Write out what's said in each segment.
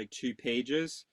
like 2 pages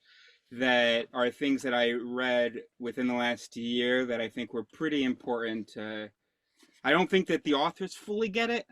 that are things that I read within the last year that I think were pretty important. I don't think that the authors fully get it,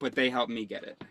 but they helped me get it.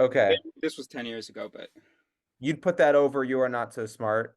Okay. This was 10 years ago, but You'd put that over You Are Not So Smart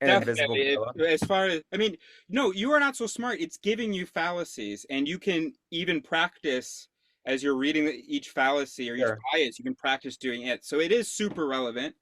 and Invisible definitely. Gorilla. As far as, I mean, no, you are not so smart. It's giving you fallacies, and you can even practice as you're reading each fallacy or each Sure. bias, you can practice doing it. So it is super relevant.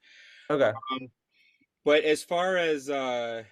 Okay. Um, but as far as the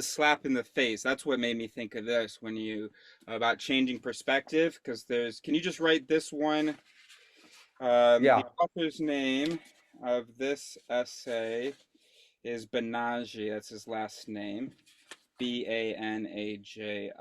slap in the face, that's what made me think of this when you about changing perspective. Because there's, can you just write this one? The Yeah. author's name of this essay is Banaji. That's his last name, Banaji.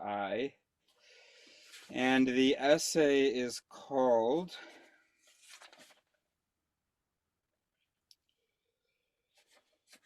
And the essay is called,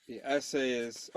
the essay is,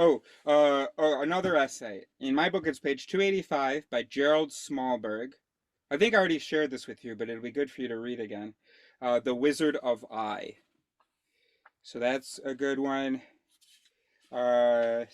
another essay. In my book, it's page 285 by Gerald Smallberg. I think I already shared this with you, but it'll be good for you to read again. The Wizard of I. So that's a good one. Uh,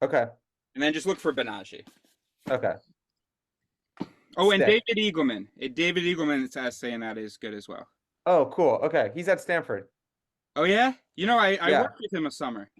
Okay. and then just look for Banaji. Okay. Oh, and Stick. David Eagleman. David Eagleman's essay in that is good as well. Oh, cool. Okay. He's at Stanford. Oh yeah, I Yeah. worked with him a summer.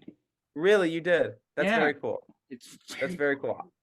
Really, you did. That's Yeah, very cool. it's That's very very cool. cool.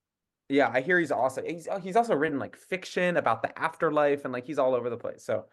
Yeah, I hear he's awesome. He's also written like fiction about the afterlife and like he's all over the place. So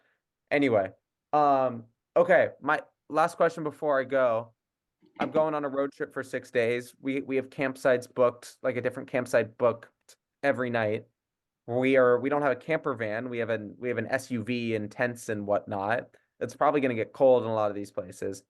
anyway, um, okay, my last question before I go. I'm going on a road trip for 6 days. We have campsites booked, like a different campsite booked every night. We don't have a camper van. We have an SUV and tents and whatnot. It's probably going to get cold in a lot of these places.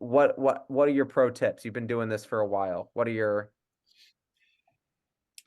What are your pro tips? You've been doing this for a while. What are your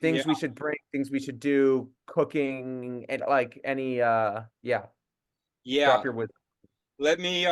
Yeah, things we should bring, things we should do, cooking, and like any yeah, yeah. drop your wisdom. Let me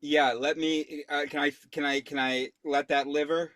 yeah. Let me. Can I let that liver?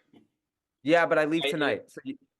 Yeah, but I leave I, tonight.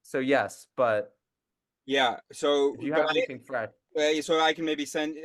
So yes, but yeah. So, if you have anything fresh. so I can maybe send.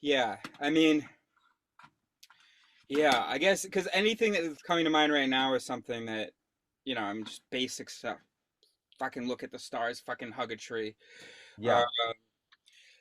Yeah. I mean, yeah. I guess because anything that is coming to mind right now is something that, I'm just basic stuff. Fucking look at the stars. Fucking hug a tree. Uh, Yeah.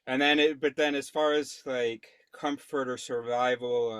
and then but then as far as like comfort or survival,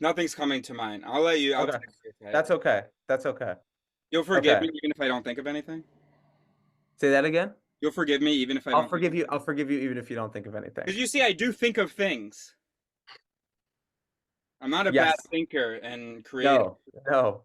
nothing's coming to mind. I'll let you. I'll Okay. text you That's okay. That's okay. you'll forgive Okay. me even if I don't think of anything. Say that again. You'll forgive me even if I don't think of I'll forgive you even if you don't think of anything. Because you see, I do think of things. I'm not a bad Yes. thinker and creative. No. No.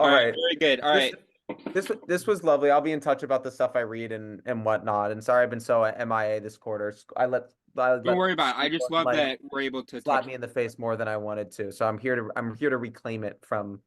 All All right, right. very good. All This right. this was lovely. I'll be in touch about the stuff I read and whatnot. And sorry I've been so MIA this quarter. I Don't let worry about it. I school just and love life that we're able to slap touch. me in the face more than I wanted to. So I'm here to reclaim it from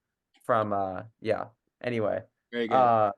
yeah. Anyway. Very good. Uh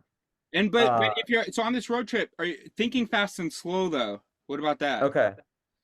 And but uh if you're so on this road trip, are you thinking fast and slow though? What about that? okay.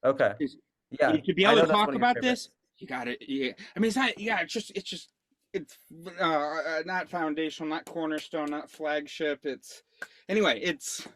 Okay. 'Cause Yeah. to be I able know to that's talk one of your about this, favorites. you got to. Yeah. I mean, it's not. Yeah. It's not foundational, not cornerstone, not flagship. It's anyway. It's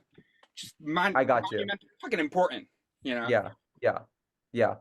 just I got you. monumental, fucking important. You know. Yeah. Yeah. Yeah.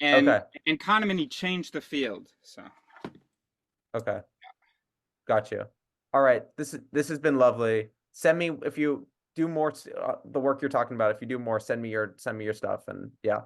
And Okay. and Kahneman, he changed the field. So Okay. Got you. All right. This has been lovely. Send me if you do more the work you're talking about. If you do more, send me your stuff and yeah.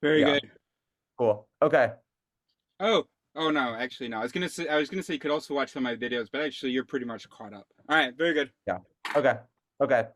very Yeah. good. Cool. Okay. Oh, oh no, actually no. I was gonna say you could also watch some of my videos, but actually you're pretty much caught up. All right, very good. Yeah. Okay. Okay.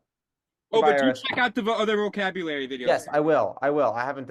Oh, Goodbye, but do Iris. check out the other vocabulary videos. Yes, I will. I will. I haven't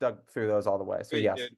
dug through those all the way. So Great, yes. dude.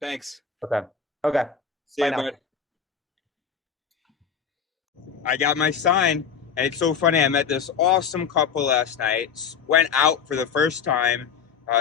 Thanks. Okay. Okay. See Bye you, now. bud. I got my sign, and it's so funny. I met this awesome couple last night. Went out for the first time,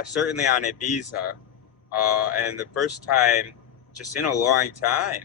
certainly on Ibiza, and the first time just in a long time.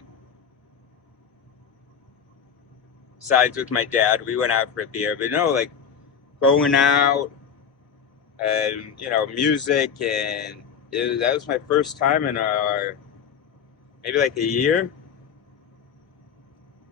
Besides with my dad, we went out for a beer, but no, like going out and music, and that was my first time in maybe like a year,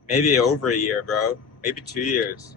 maybe over a year, bro, maybe 2 years.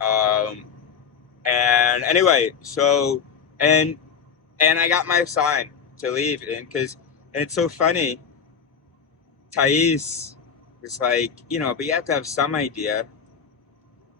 Um, and anyway, so and and I got my sign to leave, and because it's so funny, Thais was like, but you have to have some idea.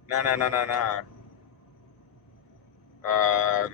No, no, no, no, no.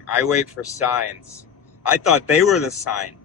I wait for signs. I thought they were the sign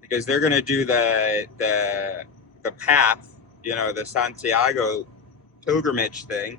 because they're gonna do the path, the Santiago pilgrimage thing.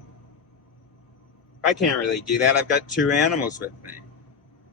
I can't really do that. I've got two animals with me,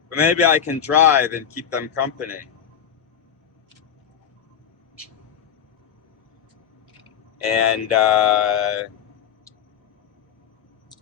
but maybe I can drive and keep them company. And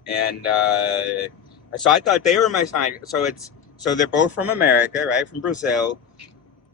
and so I thought they were my sign. So they're both from America, right? From Brazil.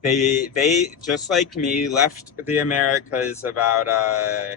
They just like me left the Americas about I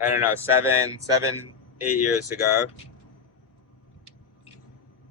don't know 8 years ago,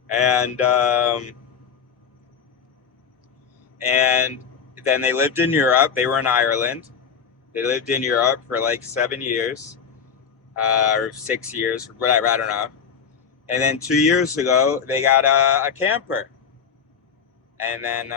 and and then they lived in Europe. They were in Ireland. They lived in Europe for like 7 years, or 6 years, whatever, I don't know. And then 2 years ago, they got a camper. And then,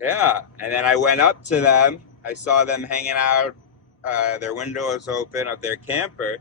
yeah. And then I went up to them. I saw them hanging out. Their window was open of their camper.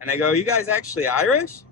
And I go, "You guys actually Irish?"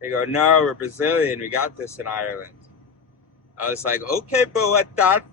They go, "No, we're Brazilian. We got this in Ireland." I was like, "Okay, but what that?"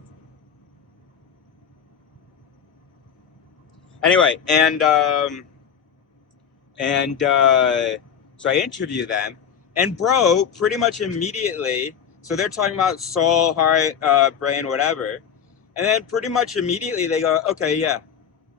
Anyway, and so I interview them, and bro, pretty much immediately. So they're talking about soul, heart, brain, whatever, and then pretty much immediately they go, "Okay, yeah,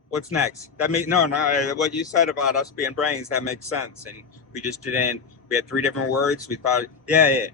what's next?" That makes no. What you said about us being brains, that makes sense, and we just didn't. We had three different words. We thought, yeah, yeah,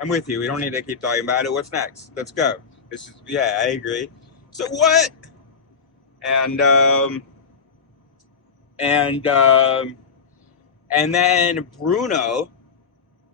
I'm with you. We don't need to keep talking about it. What's next? Let's go. This is yeah, I agree. So what? And and um, and then Bruno,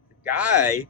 the guy,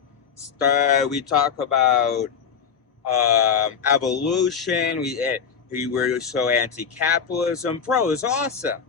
we talk about evolution. We were so anti-capitalism. Bro, it was awesome.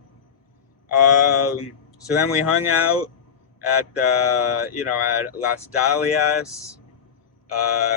So then we hung out at at Las Dalias.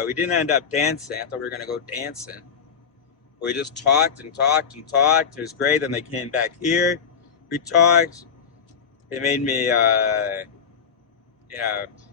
We didn't end up dancing. I thought we were gonna go dancing. We just talked and talked and talked. It was great. Then they came back here. We talked. They made me, it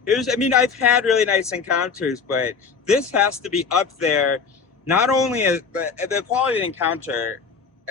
was. I mean, I've had really nice encounters, but this has to be up there. Not only as the quality of the encounter,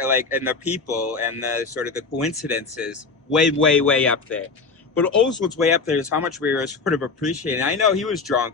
like, and the people and the sort of the coincidences, way, way, way up there. But also, what's way up there is how much we were sort of appreciating. I know he was drunk.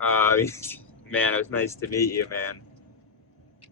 Uh, Man, it was nice to meet you, man.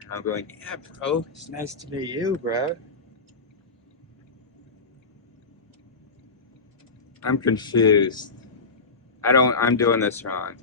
And I'm going, yeah, bro. It's nice to meet you, bro. I'm confused. I'm doing this wrong.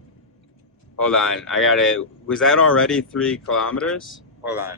Hold on. I got it. Was that already 3 kilometers? Hold on.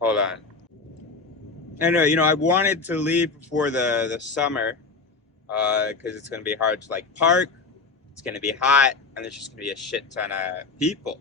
Hold on. Anyway, I wanted to leave before the summer, because it's going to be hard to like park. It's going to be hot, and there's just going to be a shit ton of people.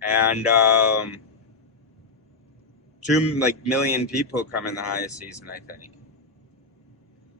And 2 million people come in the high season, I think.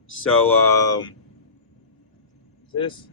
So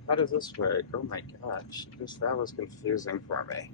how does this work? Oh my gosh, that was confusing for me.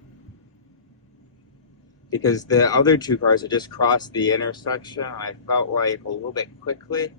Because the other two cars had just crossed the intersection. I felt like a little bit quickly.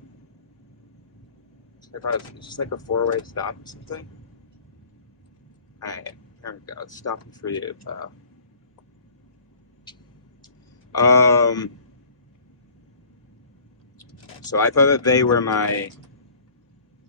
I thought it was just like a four-way stop or something. Alright, here we go. It's stopping for you, pal. So I thought that they were my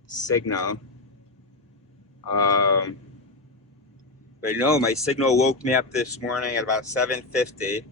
signal. But no, my signal woke me up this morning at about 7:50.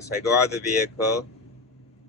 So I go out of the vehicle.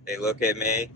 They look at me.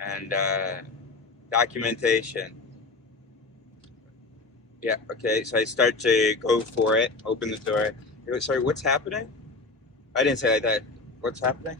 And documentation. Yeah, okay. So I start to go for it, open the door. Sorry, what's happening? I didn't say like that. What's happening?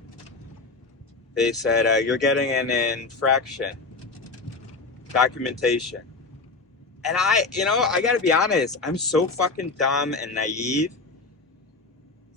They said, you're getting an infraction. Documentation. And I gotta be honest, I'm so fucking dumb and naive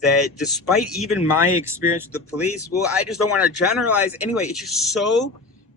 that despite even my experience with the police, well, I just don't want to generalize. Anyway, it's just so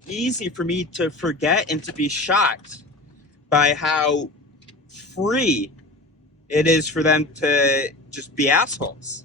easy for me to forget and to be shocked by how free it is for them to just be assholes.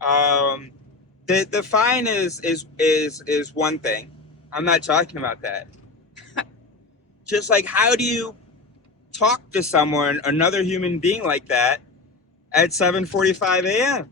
The fine is one thing. I'm not talking about that. Just like, how do you talk to someone, another human being like that, at 7:45 a.m.?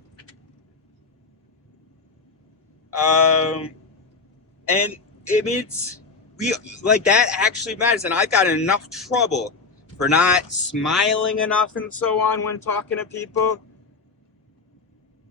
And it means we like that actually matters. And I've got enough trouble for not smiling enough and so on when talking to people.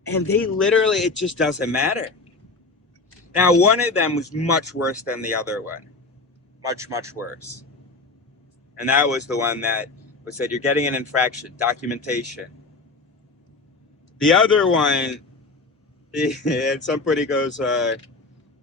And they literally, it just doesn't matter. Now, one of them was much worse than the other one. Much, much worse. And that was the one that was said, you're getting an infraction, documentation. The other one, at some point he goes,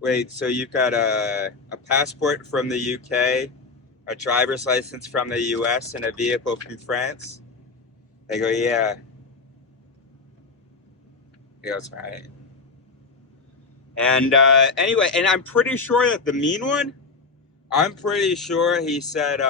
wait, so you've got a passport from the UK, a driver's license from the US, and a vehicle from France? They go, yeah. He goes, right. And anyway, and I'm pretty sure that the mean one, I'm pretty sure he said,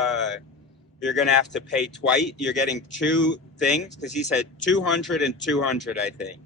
you're going to have to pay twice. You're getting two things, because he said 200 and 200, I think.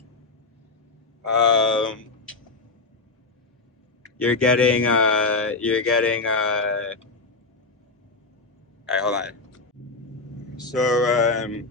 You're getting, all right, hold on. So,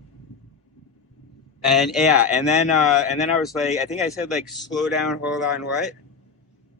and yeah, and then I was like, I think I said like, slow down, hold on, what?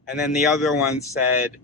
And then the other one said,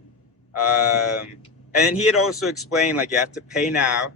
and he had also explained, like, you have to pay now,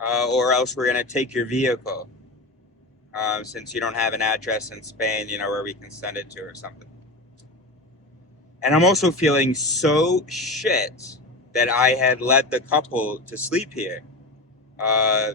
or else we're going to take your vehicle, since you don't have an address in Spain, you know, where we can send it to or something. And I'm also feeling so shit that I had led the couple to sleep here.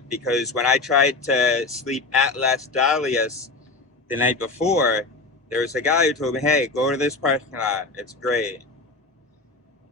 Because when I tried to sleep at Las Dalias the night before, there was a guy who told me, hey, go to this parking lot. It's great.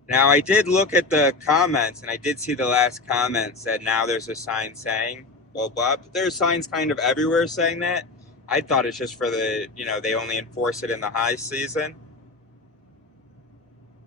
Now, I did look at the comments, and I did see the last comment said, now there's a sign saying, blah, blah. But there's signs kind of everywhere saying that. I thought it's just for the, you know, they only enforce it in the high season.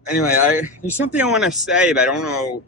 Anyway, there's something I want to say, but I don't know.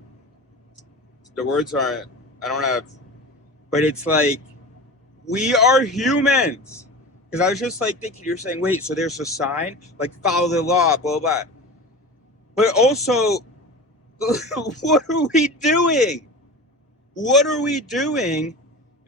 The words aren't, I don't have, but it's like, we are humans. Because I was just like thinking, you're saying, wait, so there's a sign? Like, follow the law, blah, blah. But also, what are we doing? What are we doing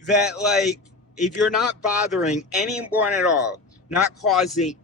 that, like, if you're not bothering anyone at all, not causing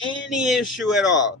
any issue at all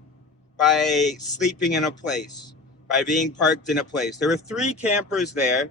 by sleeping in a place, by being parked in a place. There were 3 campers there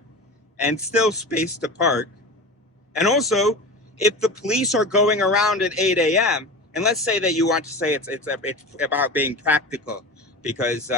and still space to park. And also, if the police are going around at 8 a.m., and let's say that you want to say it's about being practical, because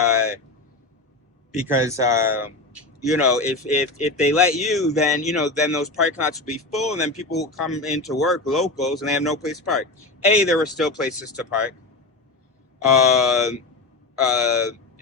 you know, if they let you, then, you know, then those parking lots will be full, and then people will come into work, locals, and they have no place to park. There were still places to park.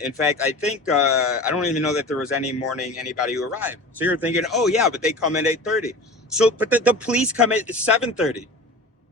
In fact, I think I don't even know that there was anybody who arrived. So you're thinking, oh yeah, but they come at 8:30. So, but the police come at 7:30.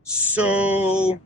So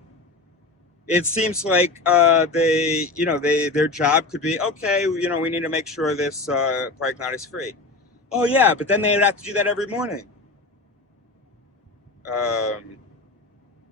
it seems like their job could be, okay, you know, we need to make sure this parking lot is free. Oh yeah, but then they would have to do that every morning.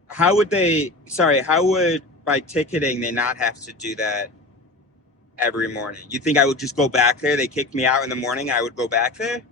How would by ticketing they not have to do that every morning? You think I would just go back there? They kicked me out in the morning, I would go back there?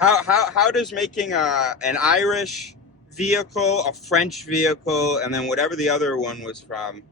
How does making an Irish vehicle, a French vehicle, and then whatever the other one was from,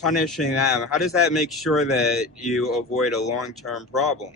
punishing them, how does that make sure that you avoid a long-term problem?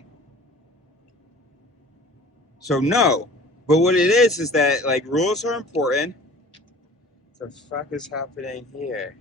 So no. But what it is that, like, rules are important. What the fuck is happening here?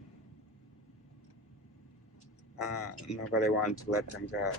Nobody wanted to let them go.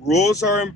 Rules are,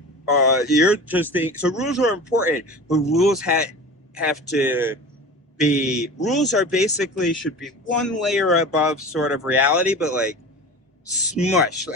you're just thinking, so rules are important, but rules have to be, rules are basically, should be one layer above sort of reality, but like smush.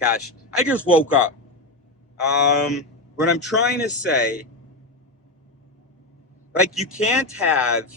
Gosh, I just woke up. What I'm trying to say Like, you can't have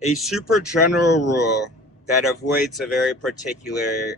a super general rule that avoids a very particular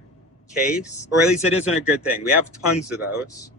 case, or at least it isn't a good thing. We have tons of those,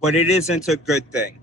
but it isn't a good thing.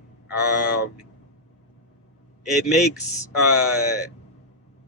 It makes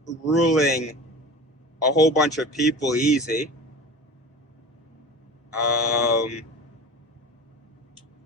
ruling a whole bunch of people easy.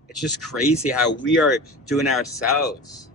It's just crazy how we are doing ourselves.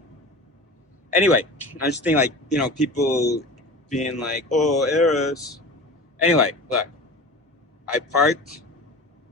Anyway, I just think, like, you know, people being like, oh, errors. Anyway, look, I parked,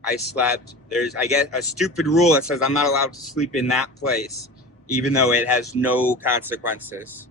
I slept. I get a stupid rule that says I'm not allowed to sleep in that place, even though it has no consequences.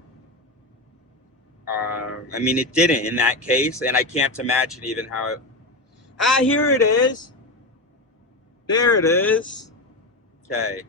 I mean, it didn't in that case, and I can't imagine even how it. Here it is. There it is. Okay.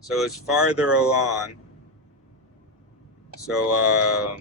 So it's farther along. So,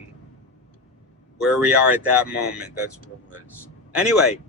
where we are at that moment, that's what it was. Anyway,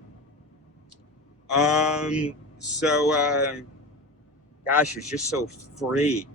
gosh, it's just so free.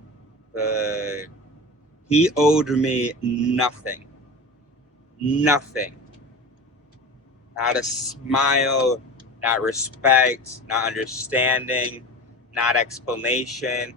He owed me nothing. Nothing. Not a smile, not respect, not understanding, not explanation.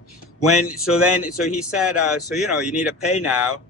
So he said, so, you know, you need to pay now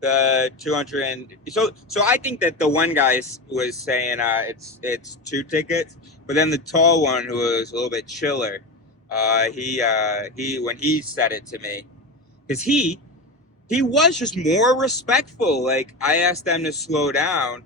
the 200 and so I think that the one guy was saying it's 2 tickets, but then the tall one, who was a little bit chiller, he when he said it to me, because he was just more respectful. Like, I asked them to slow down,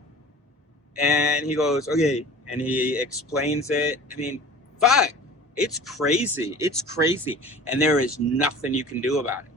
and he goes, okay, and he explains it. I mean, fuck, it's crazy. It's crazy, and there is nothing you can do about it.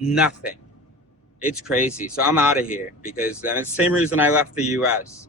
Nothing. It's crazy. So I'm out of here, because it's the same reason I left the U.S.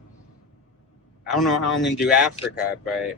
I don't know how I'm going to do Africa, but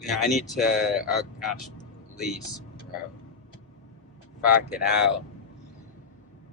yeah, I need to. Oh gosh, police, bro. Fucking hell.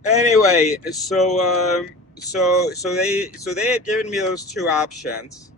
Anyway, so they had given me those 2 options.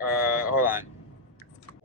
Hold on.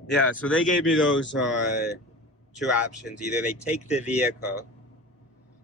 Yeah, so they gave me those 2 options. Either they take the vehicle.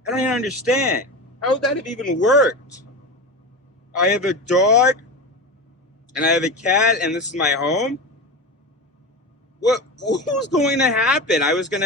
I don't even understand. How would that have even worked? I have a dog, and I have a cat, and this is my home? What was going to happen? What was going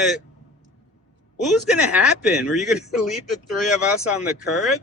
to happen? Were you going to leave the 3 of us on the curb?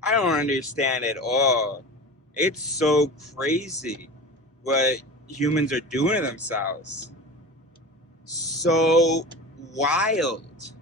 I don't understand at all. It's so crazy what humans are doing to themselves. So wild.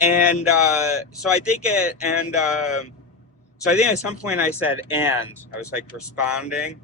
And so I think at some point I said, and I was like responding.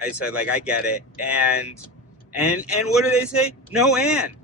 I said, like, I get it. And what do they say? No, and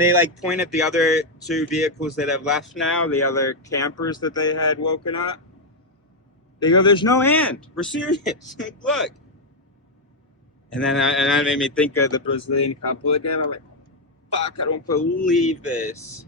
they like point at the other 2 vehicles that have left now, the other campers that they had woken up. They go, there's no and. We're serious. Like, look. And then that made me think of the Brazilian couple again. I'm like, fuck, I don't believe this.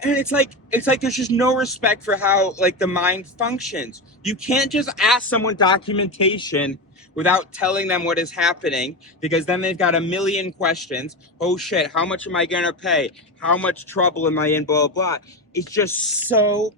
And it's like there's just no respect for how, like, the mind functions. You can't just ask someone documentation without telling them what is happening, because then they've got a million questions. Oh shit, how much am I gonna pay? How much trouble am I in? Blah, blah. It's just so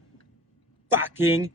fucking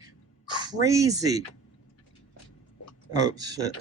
crazy. Oh shit.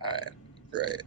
Alright, great.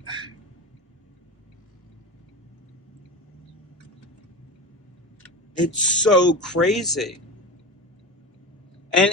It's so crazy. And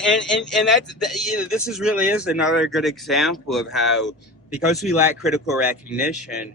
that's, you know, this really is another good example of how, because we lack critical recognition,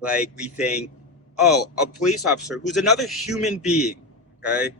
like, we think, oh, a police officer who's another human being, okay?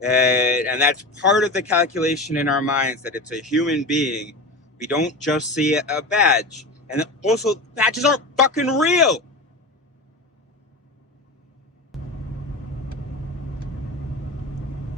And that's part of the calculation in our minds, that it's a human being. We don't just see a badge. And also, badges aren't fucking real.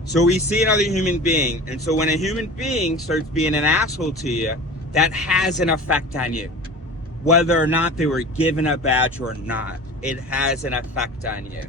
So we see another human being, and so when a human being starts being an asshole to you, that has an effect on you. Whether or not they were given a badge or not, it has an effect on you.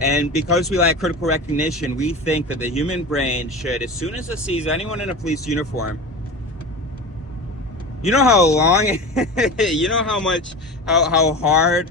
And because we lack critical recognition, we think that the human brain should, as soon as it sees anyone in a police uniform, you know how long, you know how much, how hard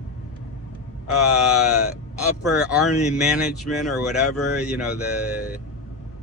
upper army management or whatever, you know, the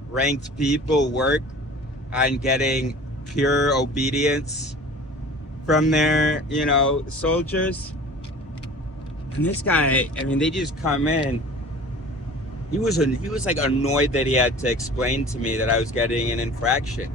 ranked people work on getting pure obedience from their, you know, soldiers. And this guy, I mean, they just come in. He was like annoyed that he had to explain to me that I was getting an infraction.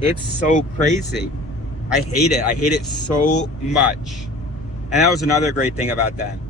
It's so crazy. I hate it. I hate it so much. And that was another great thing about them,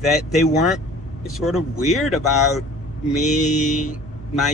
that they weren't sort of weird about my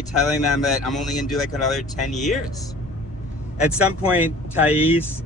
telling them that I'm only gonna do like another 10 years. At some point, Thais,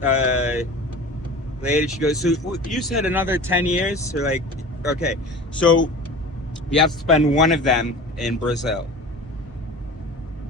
later, she goes, so you said another 10 years? So like, okay, so you have to spend one of them in Brazil.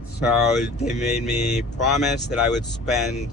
So they made me promise that I would spend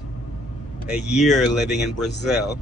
a year living in Brazil.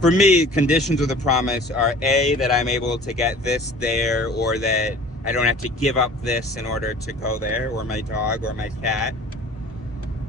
For me, conditions of the promise are A, that I'm able to get this there, or that I don't have to give up this in order to go there, or my dog, or my cat.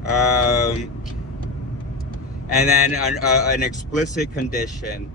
And then an explicit condition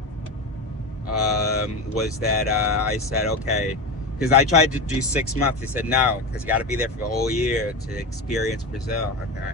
was that I said, okay, because I tried to do 6 months. They said no, because you got to be there for the whole year to experience Brazil. Okay.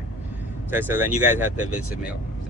So I said, then you guys have to visit me while I'm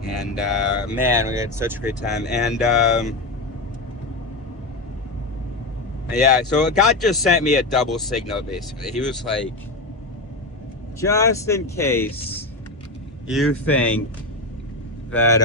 there. And man, we had such a great time. And yeah, so God just sent me a double signal, basically. He was like, just in case you think that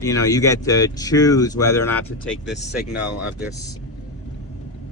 you know, you get to choose whether or not to take this signal of this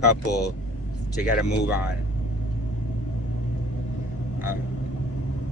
couple to get a move on.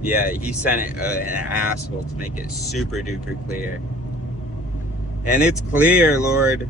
Yeah, he sent an asshole to make it super duper clear. And it's clear, Lord.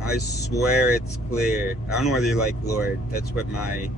I swear it's clear. I don't know whether you like Lord. That's what my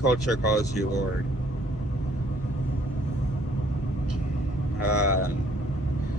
culture calls you, Lord.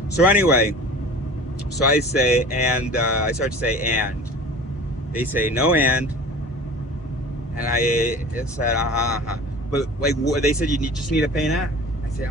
So anyway, so I say, and I start to say, and they say no, and I said but like they said you just need to pay now. I said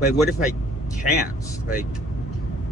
Like, what if I can't? Like,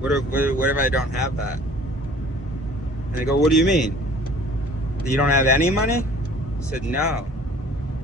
what if I don't have that? And they go, what do you mean? You don't have any money? I said, no.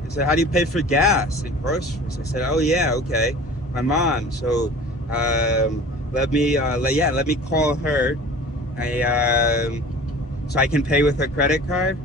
They said, how do you pay for gas and groceries? I said, oh yeah, okay. My mom. So let me call her. So I can pay with a credit card.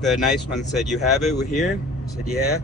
The nice one said, you have it here? I said, yeah.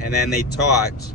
And then they talked.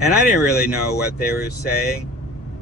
And I didn't really know what they were saying,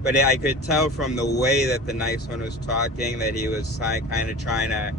but I could tell from the way that the nice one was talking that he was kind of trying to,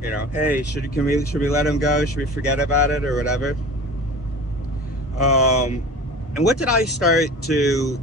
you know, hey, should we let him go? Should we forget about it or whatever? And what did I start to?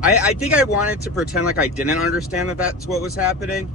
I think I wanted to pretend like I didn't understand that that's what was happening.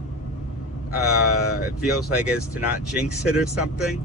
It feels like it's to not jinx it or something.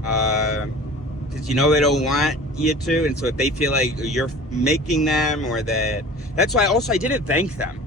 Because you know they don't want you to, and so if they feel like you're making them, or that's why also I didn't thank them.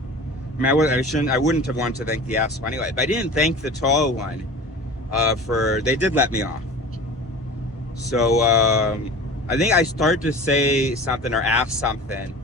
I mean, I wouldn't have wanted to thank the asshole anyway, but I didn't thank the tall one they did let me off. So I think I started to say something or ask something,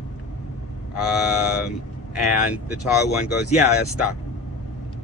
and the tall one goes, yeah, that's stuff.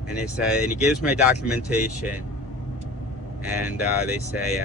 And they say, and he gives me documentation, and they say,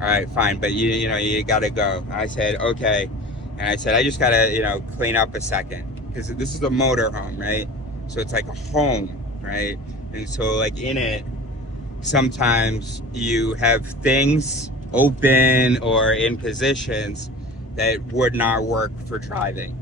all right, fine, but you gotta go. I said, okay. And I said, I just gotta, clean up a second, because this is a motorhome, right? So it's like a home, right? And so like in it, sometimes you have things open or in positions that would not work for driving.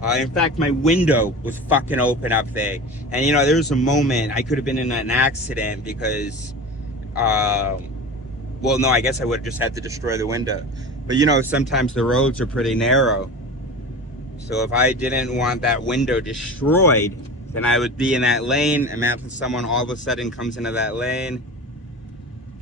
In fact, my window was fucking open up there. And there was a moment I could have been in an accident because, well, no, I guess I would have just had to destroy the window. But sometimes the roads are pretty narrow. So if I didn't want that window destroyed, then I would be in that lane. Imagine someone all of a sudden comes into that lane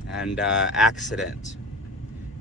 and accident.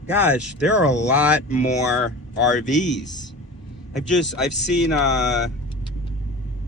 Gosh, there are a lot more RVs. I've seen I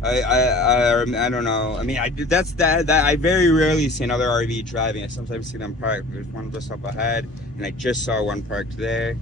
don't know. I mean, that's that I very rarely see another RV driving. I sometimes see them parked. There's one just up ahead, and I just saw one parked there.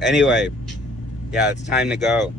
Anyway, yeah, it's time to go.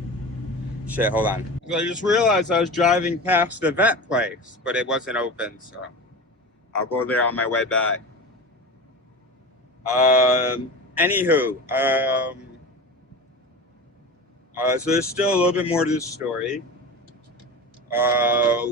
Shit, hold on. So I just realized I was driving past the vet place, but it wasn't open, so I'll go there on my way back. Anywho, so there's still a little bit more to this story,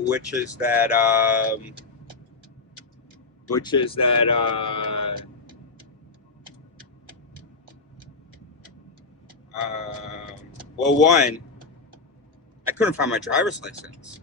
which is that, well, one, I couldn't find my driver's license.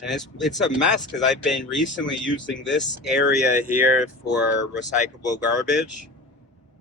And it's a mess because I've been recently using this area here for recyclable garbage.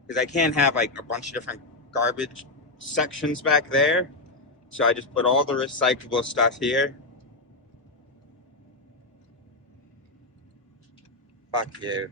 Because I can't have like a bunch of different garbage sections back there. So I just put all the recyclable stuff here. Fuck you.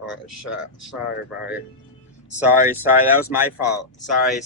Oh, shit. Sorry, bro. Sorry, that was my fault. Sorry.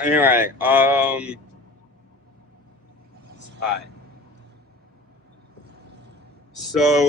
Anyway, hi. So,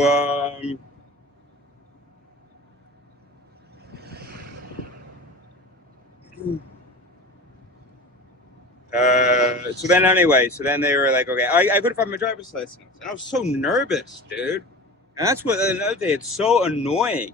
so then they were like, okay, I couldn't find my driver's license. And I was so nervous, dude. And that's what, another thing, it's so annoying.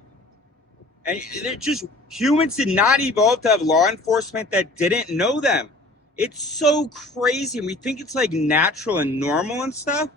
And it just, humans did not evolve to have law enforcement that didn't know them. It's so crazy. And we think it's like natural and normal and stuff.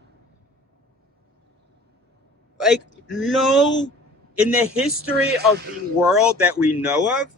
Like, no, in the history of the world that we know of,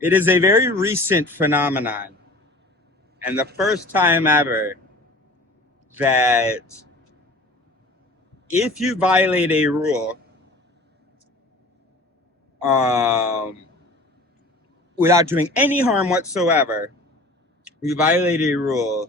it is a very recent phenomenon. And the first time ever that if you violate a rule, without doing any harm whatsoever, you violate a rule,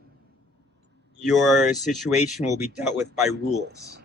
your situation will be dealt with by rules,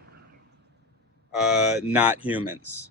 not humans.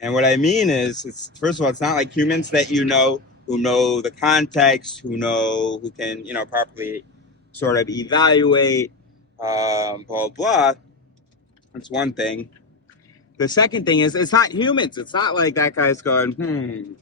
And what I mean is, it's, first of all, it's not like humans that you know, who know the context, who can, properly sort of evaluate, blah, blah. That's one thing. The second thing is, it's not humans. It's not like that guy's going,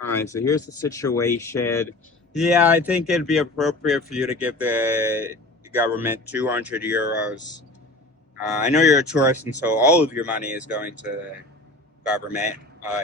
all right, so here's the situation. Yeah, I think it'd be appropriate for you to give the government 200 euros. I know you're a tourist, and so all of your money is going to the government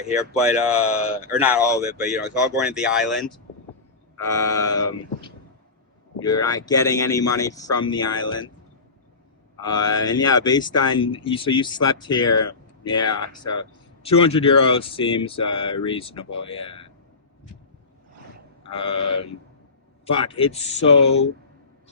here, but, or not all of it, but, it's all going to the island. You're not getting any money from the island. And yeah, based on, so you slept here, yeah, so 200 euros seems reasonable, yeah. Fuck, it's so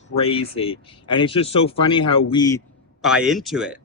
crazy. And it's just so funny how we buy into it.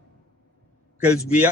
Because we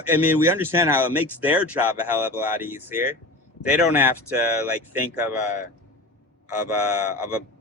understand how it makes their job a hell of a lot easier. They don't have to like think of a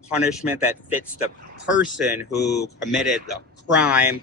punishment that fits the person who committed the crime.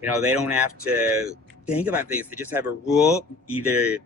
They don't have to think about things. They just have a rule, either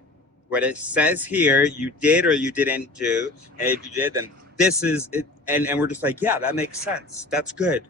what it says here, you did or you didn't do. And if you did, then this is it. And we're just like, yeah, that makes sense. That's good.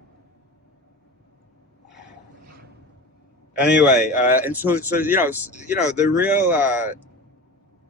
Anyway, and so the real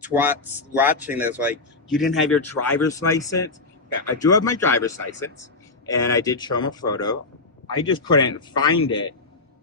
twats watching this, like, you didn't have your driver's license? Yeah, I do have my driver's license, and I did show him a photo. I just couldn't find it.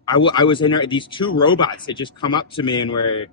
I was in there, these two robots, they just come up to me and were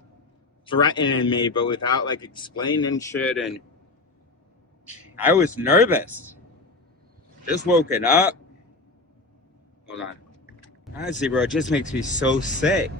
threatening me, but without like explaining shit, and I was nervous. Just woken up. Hold on. Honestly, bro, it just makes me so sick.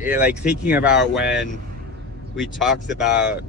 Like thinking about when we talked about,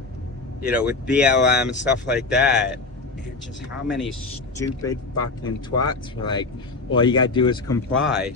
with BLM and stuff like that, and just how many stupid fucking twats were like, all you gotta do is comply.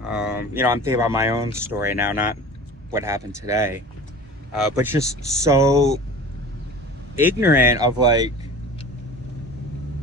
I'm thinking about my own story now, not what happened today. But just so ignorant of like,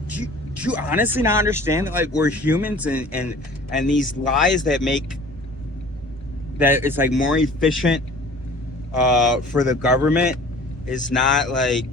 do you honestly not understand that like we're humans and these lies that make that it's like more efficient for the government is not like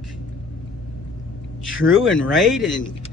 true and right, and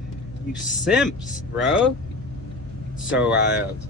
you simps, bro. So wild.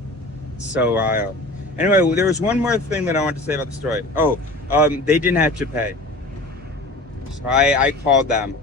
So wild. Anyway, there was one more thing that I wanted to say about the story. Oh, they didn't have to pay. So I called them.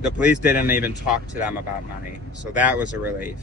The police didn't even talk to them about money. So that was a relief.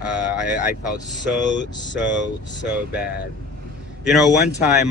I felt so bad. One time,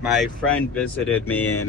my friend visited me in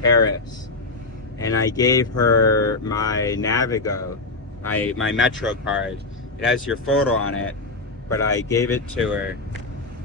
Paris, and I gave her my Navigo, my Metro card. It has your photo on it, but I gave it to her,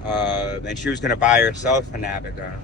and she was gonna buy herself a Navigo.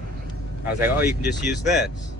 I was like, oh, you can just use this.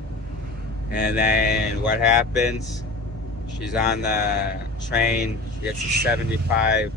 And then what happens? She's on the train, she gets a 75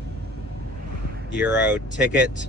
euro ticket.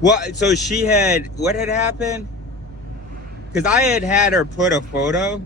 Well, so what had happened? Because I had her put a photo,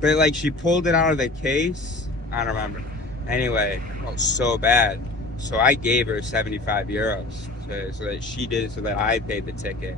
but like she pulled it out of the case. I don't remember. Anyway, I felt so bad. So I gave her 75 euros so that I paid the ticket.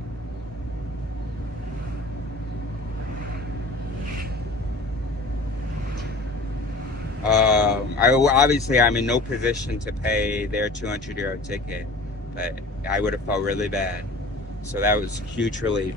I'm in no position to pay their 200 euro ticket, but I would have felt really bad. So that was huge relief.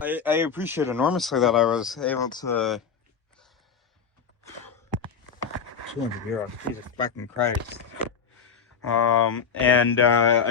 I appreciate enormously that I was able to 200 euros. Jesus fucking Christ. I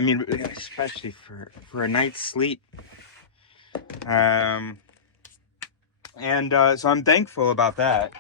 mean, especially for a night's sleep. So I'm thankful about that.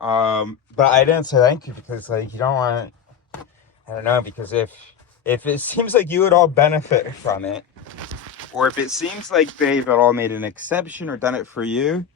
But I didn't say thank you because like you don't want, I don't know, because if it seems like you would all benefit from it, or if it seems like they've all made an exception or done it for you,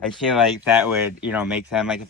I feel like that would, make them like,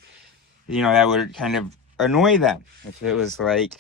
that would kind of annoy them. If it was like,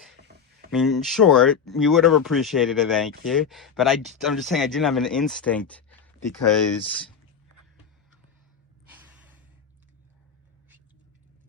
I mean, sure, you would have appreciated a thank you, but I'm just saying I didn't have an instinct because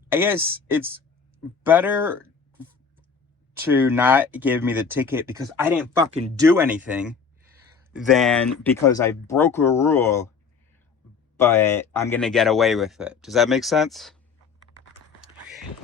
I guess it's better to not give me the ticket because I didn't fucking do anything than because I broke a rule, but I'm gonna get away with it. Does that make sense?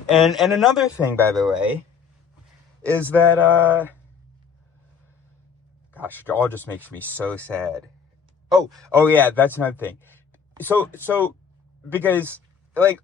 And another thing, by the way, is that gosh, it all just makes me so sad. Oh yeah, that's another thing. So because like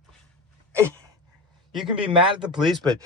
you can be mad at the police, but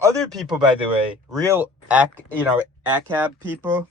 other people, by the way, real ACAB people,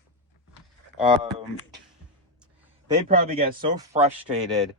they probably get so frustrated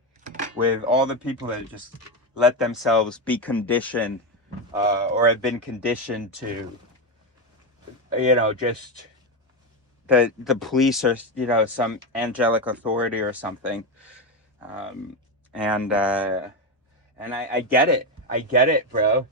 with all the people that just let themselves be conditioned or have been conditioned to just the police or some angelic authority or something, and I get it, bro.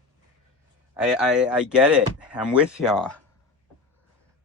I get it. I'm with y'all.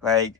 Like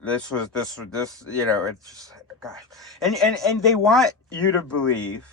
this, it's just gosh. And they want you to believe,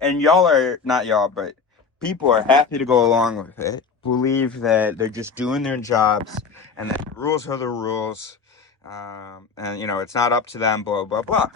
and y'all are not y'all, but people are happy to go along with it. Believe that they're just doing their jobs and that the rules are the rules. And it's not up to them, blah blah blah.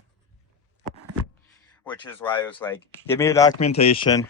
Which is why I was like, give me your documentation.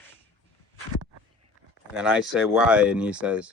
And I say why, and he says,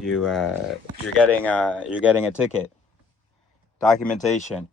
you're getting a ticket. Documentation.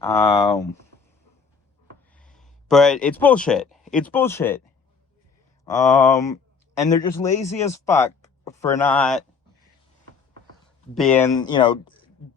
But it's bullshit. It's bullshit. And they're just lazy as fuck for not being,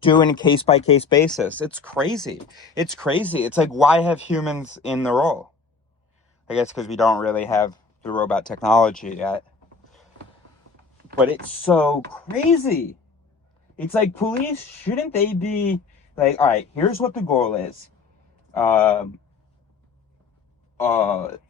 doing a case by case basis. It's crazy. It's crazy. It's like, why have humans in the role? I guess because we don't really have the robot technology yet. But it's so crazy. It's like, police, shouldn't they be like, all right, here's what the goal is.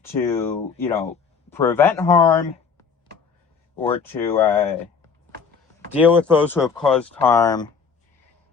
To, you know, prevent harm or to deal with those who have caused harm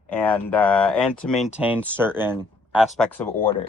and to maintain certain aspects of order.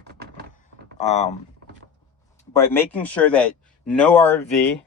But making sure that no RV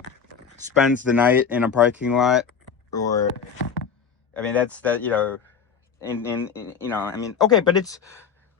spends the night in a parking lot, or, I mean, that's that, you know, in you know, I mean, okay, but it's,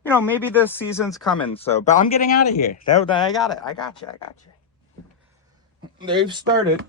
you know, maybe the season's coming, so, but I'm getting out of here. I got it. I got you. They've started.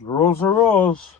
Rules are rules.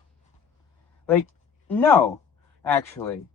Like, no, actually.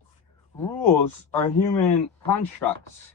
Rules are human constructs.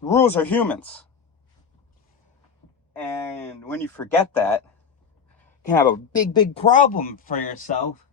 Rules are humans. And when you forget that, you can have a big problem for yourself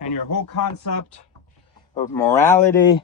and your whole concept of morality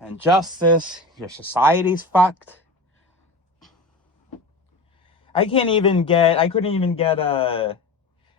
and justice. Your society's fucked. I couldn't even get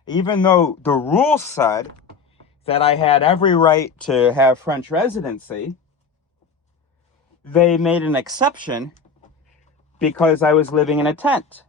even though the rules said that I had every right to have French residency, they made an exception because I was living in a tent.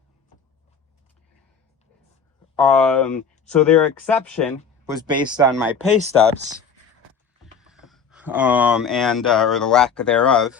So their exception was based on my pay stubs, and or the lack thereof,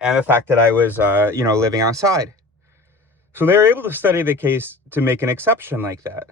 and the fact that I was, you know, living outside. So they were able to study the case to make an exception like that.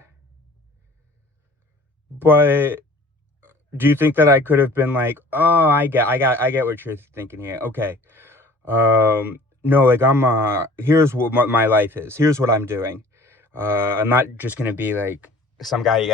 But do you think that I could have been like, oh, I get what you're thinking here. Okay. No, like here's what my life is. Here's what I'm doing. I'm not just gonna be like some guy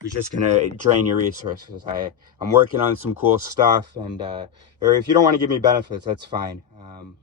who's just gonna drain your resources. I'm working on some cool stuff, and or if you don't want to give me benefits, that's fine.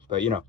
But you know,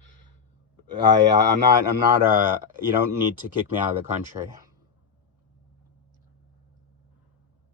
I'm not you don't need to kick me out of the country.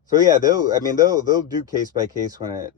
So yeah, they'll do case by case when it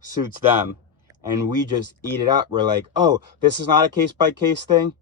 suits them, and we just eat it up. We're like, oh, this is not a case by case thing.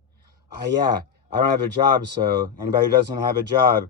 Yeah, I don't have a job, so anybody who doesn't have a job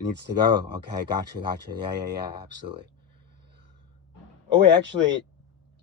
needs to go. Okay, gotcha. Yeah, absolutely. Oh wait, actually,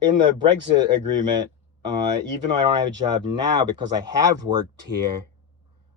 in the Brexit agreement, even though I don't have a job now because I have worked here,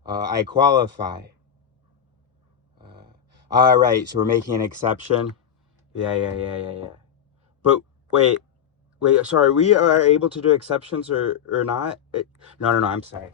I qualify. All right, so we're making an exception. Yeah. But wait, sorry, we are able to do exceptions or not? No, I'm sorry.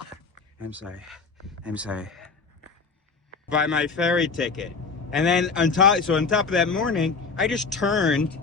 Buy my ferry ticket. And then on top of that morning, I just turned.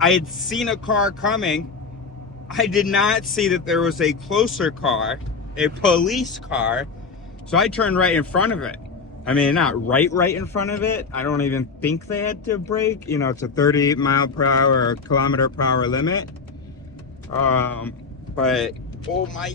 I had seen a car coming. I did not see that there was a closer car, a police car. So I turned right in front of it. I mean, not right in front of it. I don't even think they had to brake. You know, it's a 30 mile per hour or kilometer per hour limit. But oh my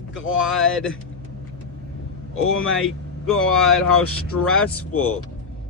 God, how stressful.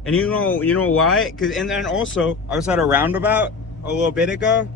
And you know why? And then also, I was at a roundabout a little bit ago,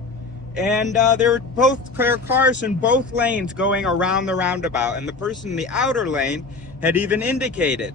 and there were both clear cars in both lanes going around the roundabout, and the person in the outer lane had even indicated.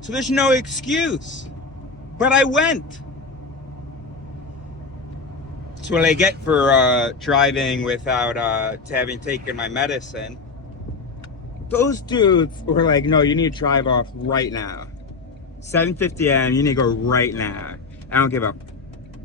So there's no excuse. But I went. That's what I get for driving without having taken my medicine. Those dudes were like, no, you need to drive off right now. 7:50 a.m., you need to go right now. I don't give a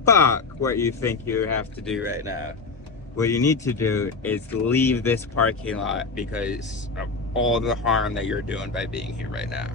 fuck what you think you have to do right now. What you need to do is leave this parking lot because of all the harm that you're doing by being here right now.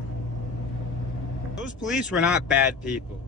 Those police were not bad people.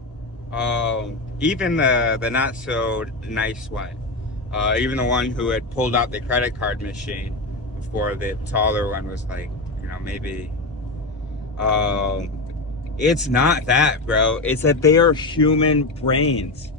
Even the not so nice one. Even the one who had pulled out the credit card machine before the taller one was like, you know, maybe. It's not that, bro. It's that they are human brains.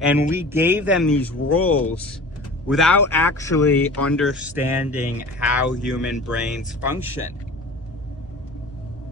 And we gave them these roles without actually understanding how human brains function.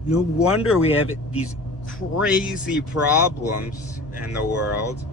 No wonder we have these crazy problems in the world,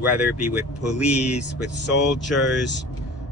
whether it be with police, with soldiers,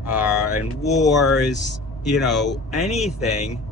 and wars, you know, anything.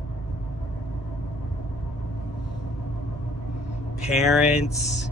Parents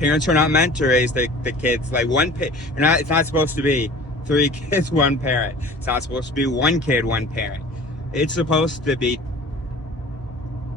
are not meant to raise the kids like one it's not supposed to be 3 kids, 1 parent. It's not supposed to be 1 kid, 1 parent. It's supposed to be,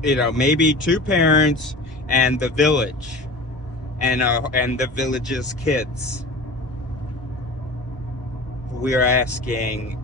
you know, maybe 2 parents and the village, and the village's kids. We're asking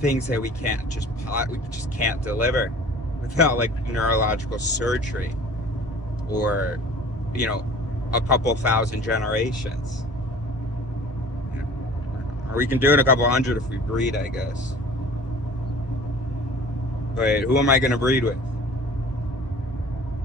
things that we just can't deliver without like neurological surgery, or, you know, a couple thousand generations. Or we can do it a couple hundred if we breed, I guess. But who am I gonna breed with?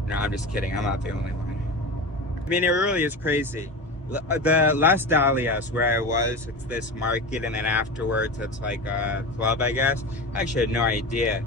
No, I'm just kidding. I'm not the only one. I mean, it really is crazy. The Las Dahlias, where I was, it's this market, and then afterwards it's like a club, I guess. I actually had no idea.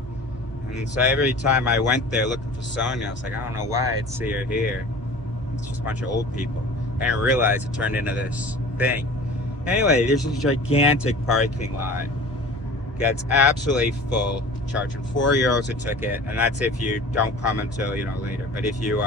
And so every time I went there looking for Sonia, I was like, I don't know why I'd see her here. It's just a bunch of old people. I didn't realize it turned into this thing. Anyway, there's this gigantic parking lot that's absolutely full, charging €4 a ticket, and that's if you don't come until, you know, later. But if you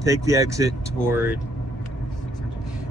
take the exit toward,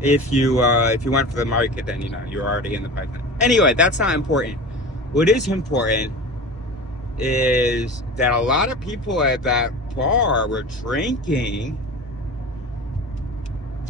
if you went for the market, then, you know, you're already in the parking lot. Anyway, that's not important. What is important is that a lot of people at that bar were drinking.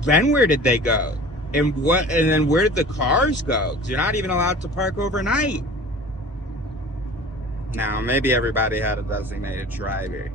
Then where did they go? And then where did the cars go? Because you're not even allowed to park overnight. Now, maybe everybody had a designated driver,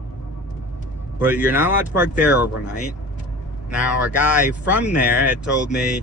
but you're not allowed to park there overnight. Now, a guy from there had told me,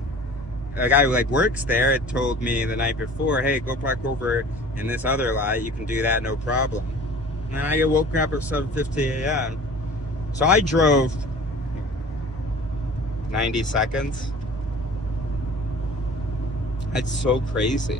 a guy who like works there had told me the night before, hey, go park over in this other lot. You can do that, no problem. And I get woken up at 7:50 a.m. So I drove 90 seconds. That's so crazy.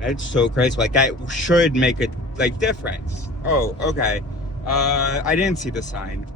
That's so crazy. Like, that should make a like difference. Oh, okay. I didn't see the sign,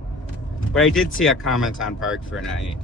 but I did see a comment on Park for Night.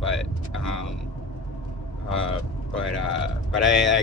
But I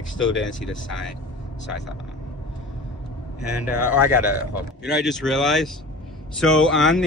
still didn't see the sign. So I thought, and I gotta hold. You know, I just realized. So on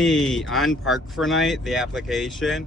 Park for Night, the application,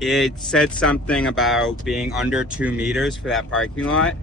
it said something about being under 2 meters for that parking lot.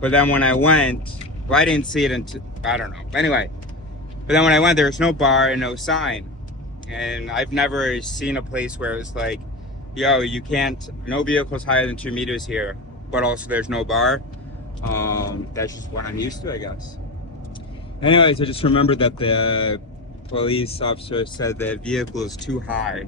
But then when I went, well, I didn't see it until, I don't know. Anyway, but then when I went, there was no bar and no sign. And I've never seen a place where it was like, yo, you can't, no vehicles higher than 2 meters here, but also there's no bar. That's just what I'm used to, I guess. Anyways, I just remembered that the police officer said the vehicle is too high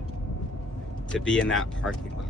to be in that parking lot.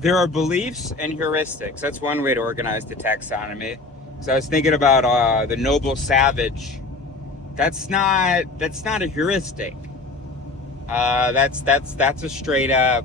There are beliefs and heuristics. That's one way to organize the taxonomy. So I was thinking about the noble savage. That's not a heuristic. That's a straight up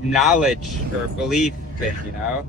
knowledge or belief thing, you know.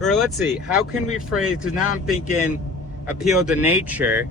Or let's see, how can we phrase? Because now I'm thinking appeal to nature.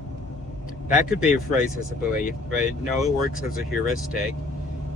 That could be phrased as a belief, but no, it works as a heuristic.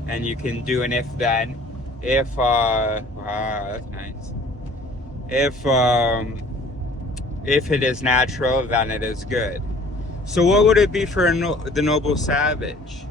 And you can do an if-then. If, wow, that's nice. If it is natural, then it is good. So what would it be for the noble savage?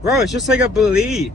Bro, it's just like a belief.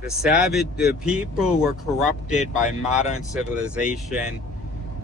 The people were corrupted by modern civilization.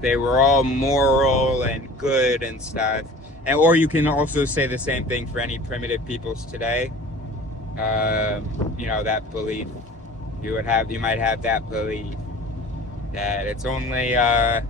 They were all moral and good and stuff. Or you can also say the same thing for any primitive peoples today. You know, that belief. You might have that belief that it's only us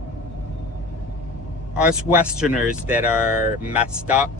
Westerners that are messed up,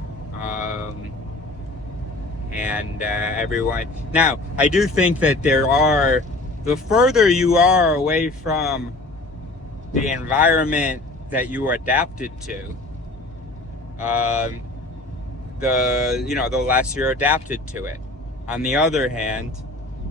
and everyone. Now, I do think that the further you are away from the environment that you are adapted to, the less you're adapted to it. On the other hand,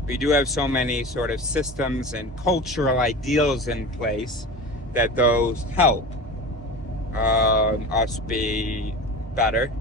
we do have so many sort of systems and cultural ideals in place that those help us be better.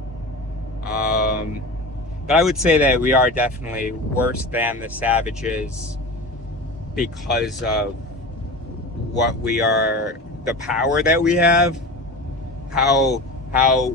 But I would say that we are definitely worse than the savages because of what we are, the power that we have. How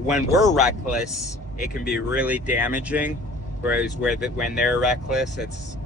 when we're reckless, it can be really damaging, whereas when they're reckless, it's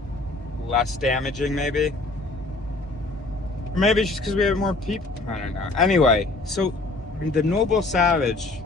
less damaging, maybe. Or maybe it's just because we have more people. I don't know. Anyway, so the noble savage.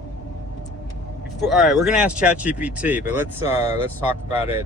All right, we're gonna ask ChatGPT, but let's talk about it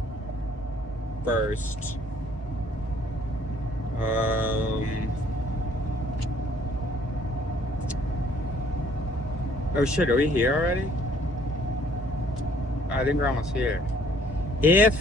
first. Oh shit, are we here already? I think we're almost here. If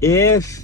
if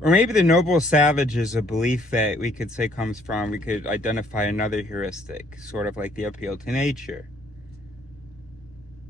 or maybe the noble savage is a belief that we could say comes from, we could identify another heuristic, sort of like the appeal to nature.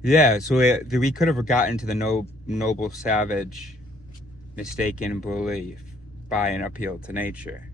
Yeah, so we could have gotten to the noble savage mistaken belief by an appeal to nature.